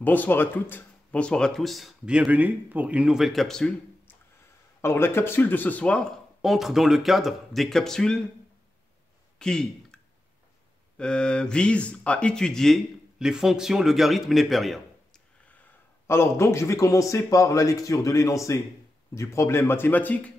Bonsoir à toutes, bonsoir à tous, bienvenue pour une nouvelle capsule. Alors la capsule de ce soir entre dans le cadre des capsules qui visent à étudier les fonctions logarithmes népériens. Alors donc je vais commencer par la lecture de l'énoncé du problème mathématique.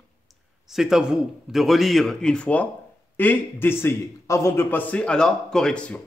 C'est à vous de relire une fois et d'essayer avant de passer à la correction.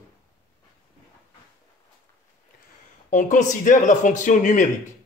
On considère la fonction numérique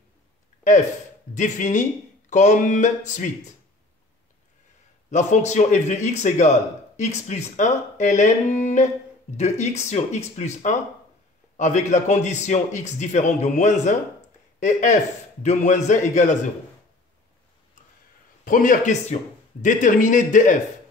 f définie comme suit. La fonction f de x égale x plus 1 ln de x sur x plus 1 avec la condition x différente de moins 1 et f de moins 1 égale à 0. Première question, déterminer df.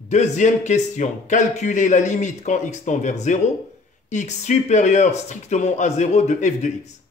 Deuxième question, calculer la limite quand x tend vers 0, x supérieur strictement à 0 de f de x.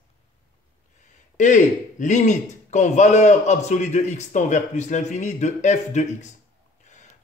Et limite quand valeur absolue de x tend vers plus l'infini de f de x.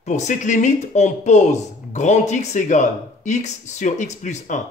Pour cette limite, on pose grand X égale x sur x plus 1.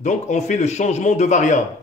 Donc, on fait le changement de variable.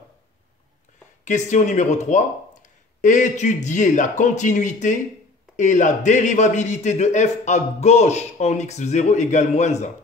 Question numéro 3. Étudier la continuité et la dérivabilité de f à gauche en x0 égale moins 1.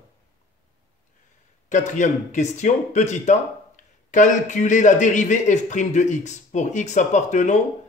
Quatrième question, petit a. Calculer la dérivée f' de x pour x appartenant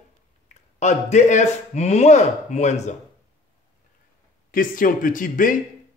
à df moins 1. Question petit b.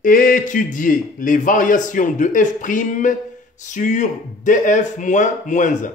Étudier les variations de f' sur df moins 1.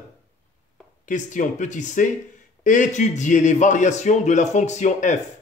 Question petit c. Étudier les variations de la fonction f.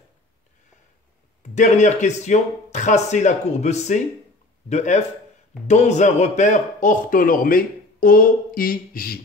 Dernière question. Tracer la courbe c de f dans un repère orthonormé OIJ.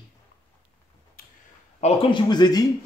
Alors, comme je vous ai dit,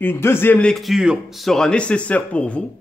une deuxième lecture sera nécessaire pour vous.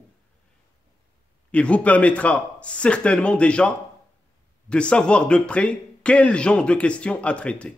Il vous permettra certainement déjà de savoir de près quel genre de questions à traiter.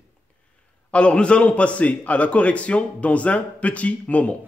Alors, nous allons passer à la correction dans un petit moment.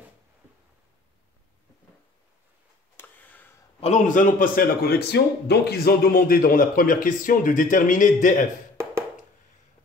Alors, nous allons passer à la correction. Donc, ils ont demandé dans la première question de déterminer df.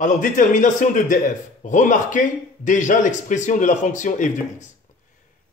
Alors, détermination de df. Remarquez déjà l'expression de la fonction f de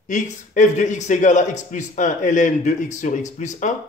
x. F de x égale à x plus 1 ln de x sur x plus 1.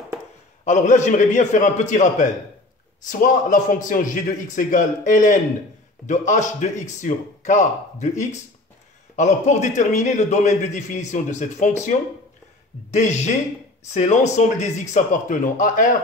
Alors là, j'aimerais bien faire un petit rappel. Soit la fonction g de x égale ln de h de x sur k de x. Alors, pour déterminer le domaine de définition de cette fonction, dg, c'est l'ensemble des x appartenant à R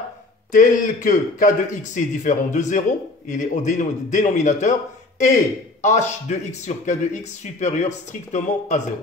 tel que k de x est différent de 0, il est au dénominateur, et h de x sur k de x supérieur strictement à 0.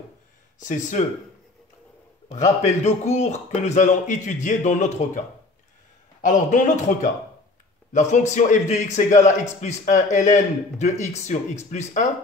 C'est ce rappel de cours que nous allons étudier dans notre cas. Alors, dans notre cas, la fonction f de x égale à x plus 1 ln de x sur x plus 1,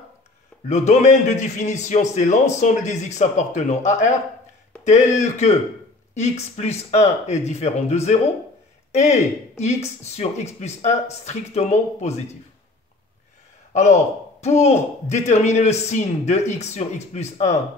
le domaine de définition, c'est l'ensemble des x appartenant à R tel que x plus 1 est différent de 0 et x sur x plus 1 strictement positif. Alors, pour déterminer le signe de x sur x plus 1,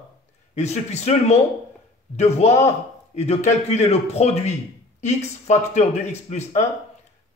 il suffit seulement de voir et de calculer le produit x facteur de x plus 1.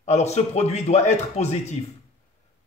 Alors, ce produit doit être positif.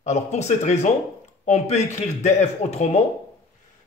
Alors, pour cette raison, on peut écrire df autrement.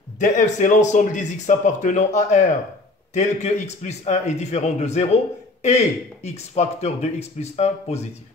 df, c'est l'ensemble des x appartenant à R tel que x plus 1 est différent de 0 et x facteur de x plus 1 positif.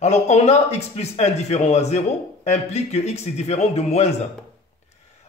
Alors, on a x plus 1 différent à 0, implique que x est différent de moins 1.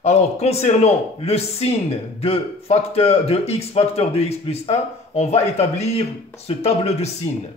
Alors, concernant le signe de x facteur de x plus 1, on va établir ce tableau de signes.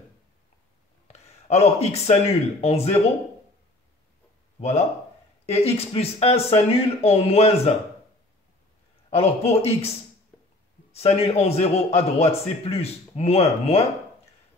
Alors, x s'annule en 0, voilà, et x plus 1 s'annule en moins 1. Alors, pour x s'annule en 0 à droite, c'est plus, moins, moins.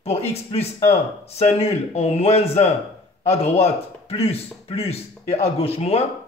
Pour x plus 1 s'annule en moins 1 à droite, plus, plus et à gauche, moins.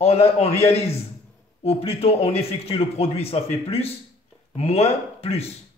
On réalise, ou plutôt on effectue le produit, ça fait plus, moins, plus.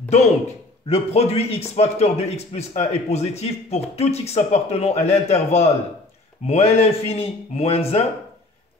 Donc, le produit x facteur de x plus 1 est positif pour tout x appartenant à l'intervalle moins l'infini, moins 1,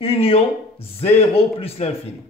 union 0 plus l'infini.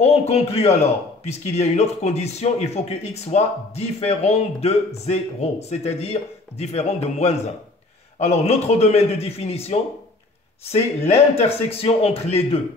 On conclut alors, puisqu'il y a une autre condition, il faut que x soit différent de 0, c'est-à-dire différent de moins 1. Alors, notre domaine de définition, c'est l'intersection entre les deux.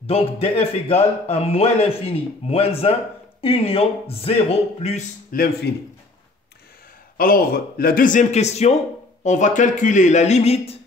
Donc df égale à moins l'infini, moins 1, union 0 plus l'infini. Alors, la deuxième question, on va calculer la limite.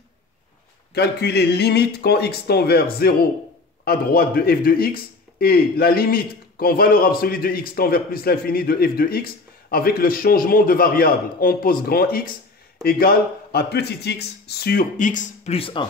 Calculer limite quand x tend vers 0 à droite de f de x et la limite quand valeur absolue de x tend vers plus l'infini de f de x avec le changement de variable. On pose grand X égale à petit x sur x plus 1.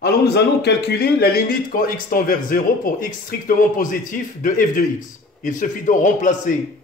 Alors nous allons calculer la limite quand x tend vers 0 pour x strictement positif de f de x. Il suffit de remplacer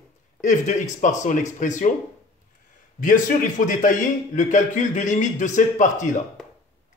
f de x par son expression. Bien sûr, il faut détailler le calcul de limite de cette partie-là.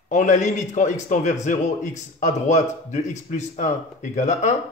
On a limite quand x tend vers 0, x à droite de x plus 1 égale à 1.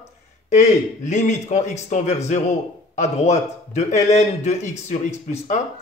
Et limite quand x tend vers 0 à droite de ln de x sur x plus 1.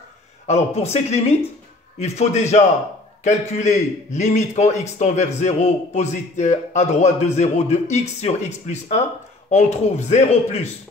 Alors pour cette limite, il faut déjà calculer limite quand x tend vers 0 à droite de 0 de x sur x plus 1. On trouve 0 plus.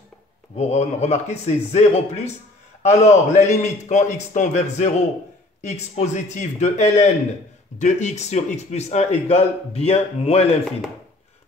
Vous remarquez, c'est 0 plus. Alors, la limite quand x tend vers 0, x positif de ln de x sur x plus 1 égale bien moins l'infini.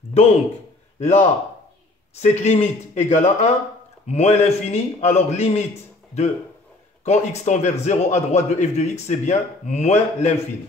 Donc, là, cette limite égale à 1, moins l'infini. Alors, limite de quand x tend vers 0 à droite de f de x, c'est bien moins l'infini.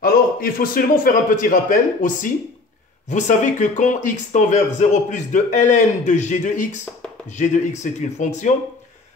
Alors, il faut seulement faire un petit rappel aussi. Vous savez que quand x tend vers 0 plus de ln de g de x c'est une fonction.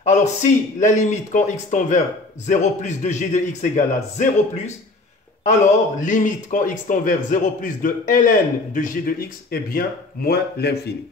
Alors, si la limite quand x tend vers 0 plus de g de x égale à 0 plus, alors limite quand x tend vers 0 plus de ln de g de x est bien moins l'infini.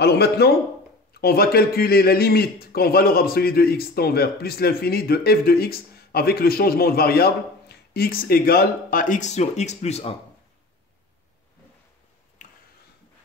Alors maintenant, on va calculer la limite quand valeur absolue de x tend vers plus l'infini de f de x avec le changement de variable x égale à x sur x plus 1.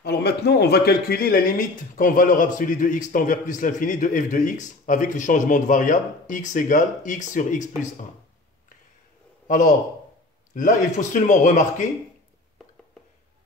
Alors maintenant, on va calculer la limite quand valeur absolue de x tend vers plus l'infini de f de x avec le changement de variable x égale x sur x plus 1. Alors, là, il faut seulement remarquer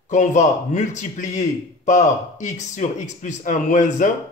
qu'on va multiplier par x sur x plus 1 moins 1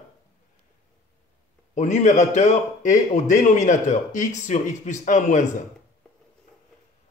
au numérateur et au dénominateur, x sur x plus 1 moins 1.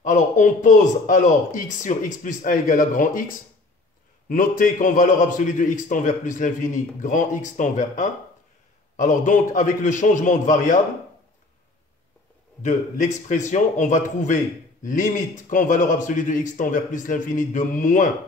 Alors, on pose alors x sur x plus 1 égale à grand X. Notez qu'en valeur absolue de x tend vers plus l'infini, grand X tend vers 1. Alors donc, avec le changement de variable de l'expression, on va trouver limite quand valeur absolue de x tend vers plus l'infini de moins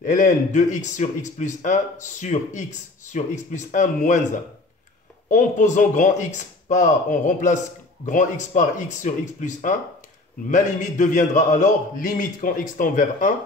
ln de x sur x plus 1 sur x plus 1 moins 1. En posant grand X par, on remplace grand X par x sur x plus 1, ma limite deviendra alors limite quand x tend vers 1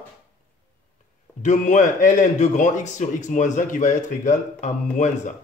de moins ln de grand X sur x moins 1 qui va être égal à moins 1.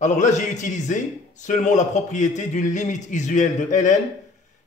Alors là, j'ai utilisé seulement la propriété d'une limite usuelle de ln,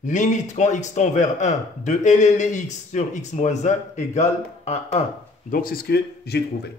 limite quand x tend vers 1 de ln x sur x moins 1 égale à 1. Donc c'est ce que j'ai trouvé.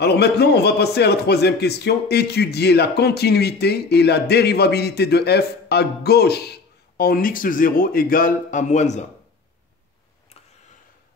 Alors maintenant, on va passer à la troisième question. Étudier la continuité et la dérivabilité de f à gauche en x0 égale à moins 1.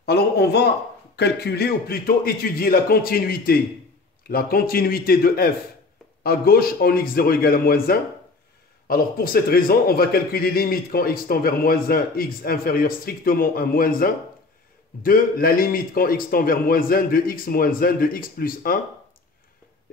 Alors on va calculer ou plutôt étudier la continuité de f à gauche en x0 égale à moins 1. Alors pour cette raison, on va calculer limite quand x tend vers moins 1, x inférieur strictement à moins 1, de la limite quand x tend vers moins 1 de x moins 1 de x plus 1,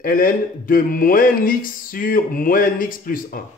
ln de moins x sur moins x plus 1.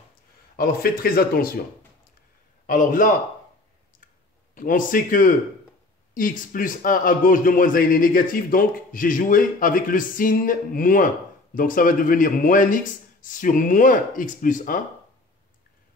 Alors faites très attention. Alors là, on sait que x plus 1 à gauche de moins 1, il est négatif, donc j'ai joué avec le signe moins. Donc ça va devenir moins x sur moins x plus 1.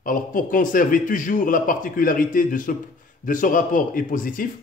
Alors pour conserver toujours la particularité de ce rapport est positif,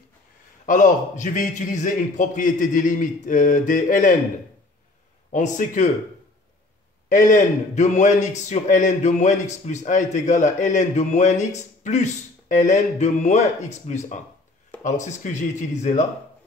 alors je vais utiliser une propriété des limites des ln. On sait que ln de moins x sur ln de moins x plus 1 est égal à ln de moins x plus ln de moins x plus 1. Alors, c'est ce que j'ai utilisé là.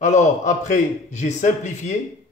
Alors, après, j'ai simplifié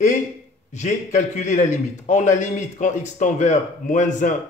et j'ai calculé la limite. On a limite quand x tend vers moins 1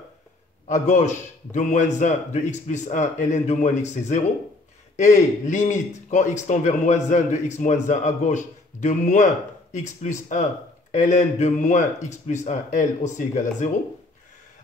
à gauche de moins 1 de x plus 1, ln de moins x, c'est 0. Et limite quand x tend vers moins 1 de x moins 1 à gauche de moins x plus 1, ln de moins x plus 1, L aussi égale à 0.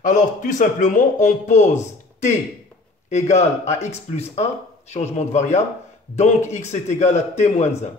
Alors, tout simplement, on pose t égale à x plus 1, changement de variable, donc x est égal à t moins 1.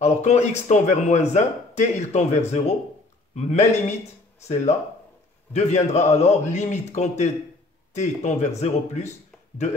Alors, quand x tend vers moins 1, t il tend vers 0, ma limite, celle-là, deviendra alors limite quand t tend vers 0 plus de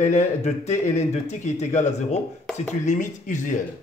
t ln de t qui est égal à 0. C'est une limite usuelle.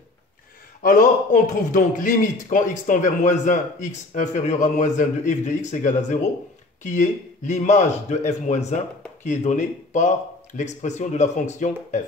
Alors, on trouve donc limite quand x tend vers moins 1, x inférieur à moins 1 de f de x égale à 0, qui est l'image de f moins 1 qui est donnée par l'expression de la fonction f.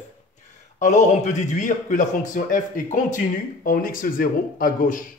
Alors, on peut déduire que la fonction f est continue en x0 à gauche.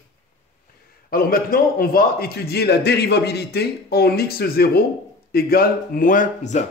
Alors maintenant, on va étudier la dérivabilité en x0 égale moins 1.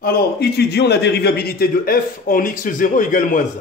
Alors, étudions la dérivabilité de f en x0 égale moins 1.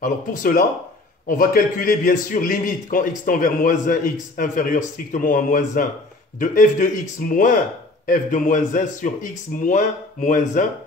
Alors pour cela, on va calculer bien sûr limite quand x tend vers moins 1, x inférieur strictement à moins 1, de f de x moins f de moins 1 sur x moins moins 1.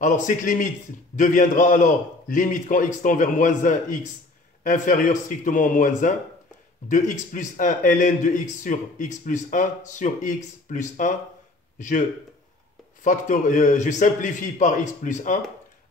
Alors cette limite deviendra alors limite quand x tend vers moins 1, x inférieur strictement à moins 1, de x plus 1 ln de x sur x plus 1 sur x plus 1. Je simplifie par x plus 1.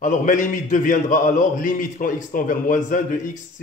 Alors ma limite deviendra alors limite quand x tend vers moins 1 de x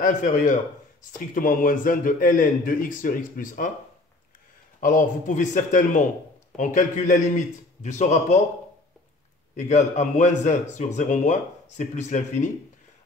inférieur strictement à moins 1 de ln de x sur x plus 1. Alors vous pouvez certainement, en calculer la limite de ce rapport, égale à moins 1 sur 0 moins, c'est plus l'infini.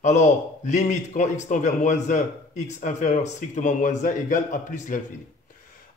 Alors limite quand x tend vers moins 1, x inférieur strictement à moins 1 égale à plus l'infini.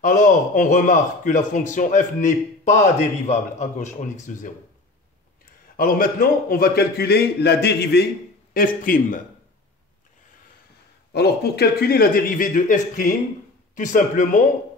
Alors on remarque que la fonction f n'est pas dérivable à gauche en x0. Alors maintenant, on va calculer la dérivée f'. Alors pour calculer la dérivée de f', tout simplement,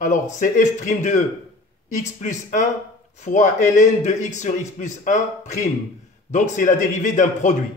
alors c'est f' de x plus 1 fois ln de x sur x plus 1 prime. Donc c'est la dérivée d'un produit.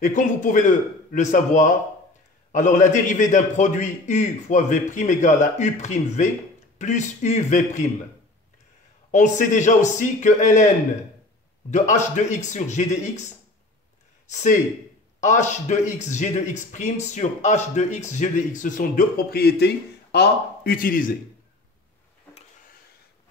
Et comme vous pouvez le savoir, alors la dérivée d'un produit u fois v' égale à u'v plus uv'. On sait déjà aussi que ln de h de x sur g de x, c'est h de x, g de x' sur h de x, g de x. Ce sont deux propriétés à utiliser.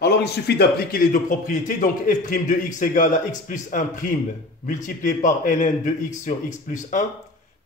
Alors, il suffit d'appliquer les deux propriétés. Donc, f' de x égale à x plus 1' multiplié par ln de x sur x plus 1,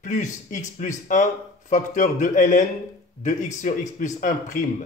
plus x plus 1 facteur de ln de x sur x plus 1'.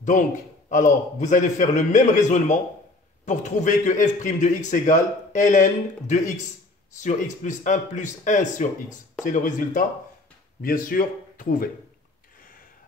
Donc, alors, vous allez faire le même raisonnement pour trouver que f' de x égale ln de x sur x plus 1 plus 1 sur x. C'est le résultat, bien sûr, trouvé.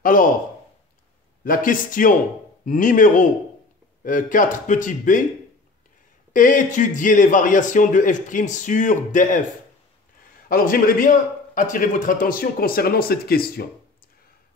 Alors, la question numéro 4 petit b, étudier les variations de f' sur df. Alors, j'aimerais bien attirer votre attention concernant cette question.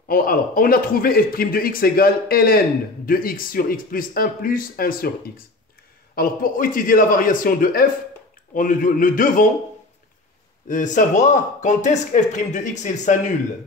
Alors, on a trouvé f' de x égale ln de x sur x plus 1 sur x. Alors, pour étudier la variation de f, nous devons savoir quand est-ce que f' de x il s'annule.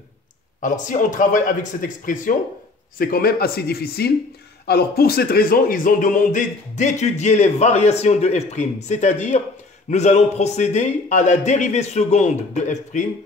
Alors, si on travaille avec cette expression, c'est quand même assez difficile. Alors, pour cette raison, ils ont demandé d'étudier les variations de f'. C'est-à-dire, nous allons procéder à la dérivée seconde de f'.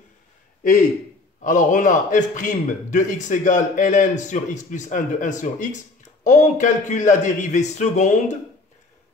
Et, alors, on a f' de x égale ln sur x plus 1 de 1 sur x. On calcule la dérivée seconde.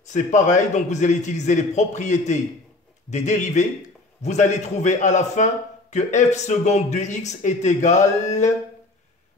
C'est pareil, donc vous allez utiliser les propriétés des dérivés. Vous allez trouver à la fin que f seconde de x est égal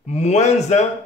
moins 1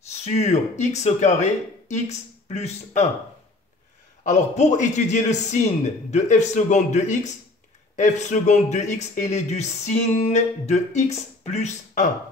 sur x carré, x plus 1. Alors, pour étudier le signe de f seconde de x il est du signe de x plus 1.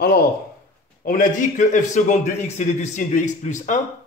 Alors, on a dit que f seconde de x, il est du signe de x plus 1.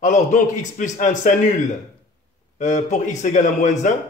Alors, donc, x plus 1 s'annule pour x égale à moins 1.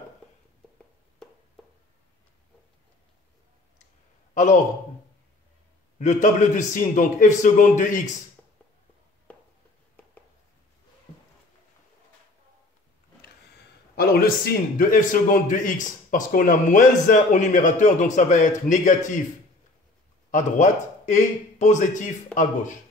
Alors, le tableau de signes, donc f seconde de x. Alors, le signe de f seconde de x, parce qu'on a moins 1 au numérateur, donc ça va être négatif à droite et positif à gauche.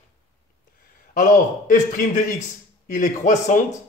Alors, f' de x, il est croissante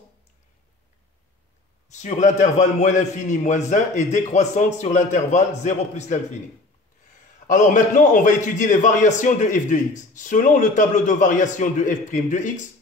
sur l'intervalle moins l'infini moins 1 et décroissante sur l'intervalle 0 plus l'infini. Alors maintenant, on va étudier les variations de f de x. Selon le tableau de variation de f' de x,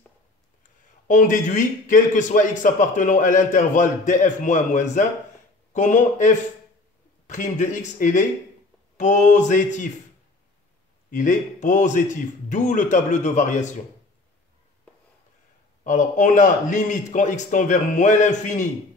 on déduit, quel que soit x appartenant à l'intervalle df moins 1, comment f' de x, il est positif. Il est positif, d'où le tableau de variation. Alors, on a limite quand x tend vers moins l'infini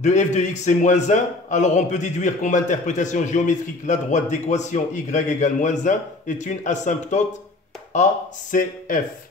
de f de x est moins 1. Alors, on peut déduire comme interprétation géométrique la droite d'équation y égale moins 1 est une asymptote ACF.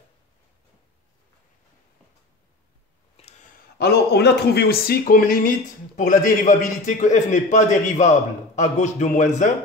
Alors, on a trouvé aussi comme limite pour la dérivabilité que f n'est pas dérivable à gauche de moins 1.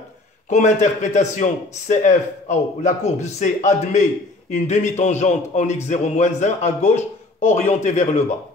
Comme interprétation, CF, la courbe C admet une demi-tangente en x0 moins 1 à gauche orientée vers le bas.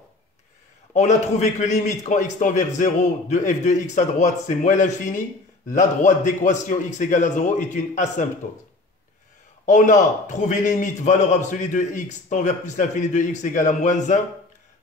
On a trouvé que limite quand x tend vers 0 de f de x à droite c'est moins l'infini. La droite d'équation x égale à 0 est une asymptote. On a trouvé limite valeur absolue de x tend vers plus l'infini de x égale à moins 1.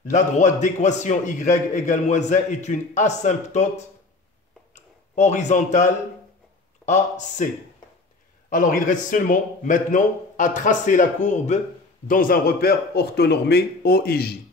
La droite d'équation y égale moins 1 est une asymptote horizontale AC. Alors il reste seulement maintenant à tracer la courbe dans un repère orthonormé OIJ.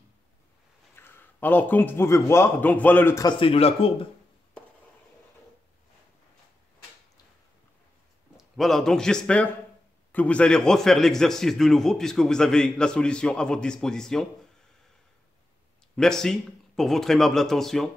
Alors comme vous pouvez voir, donc voilà le tracé de la courbe. Voilà, donc j'espère que vous allez refaire l'exercice de nouveau puisque vous avez la solution à votre disposition. Merci pour votre aimable attention.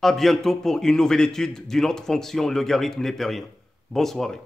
À bientôt pour une nouvelle étude d'une autre fonction logarithme népérien. Bonne soirée.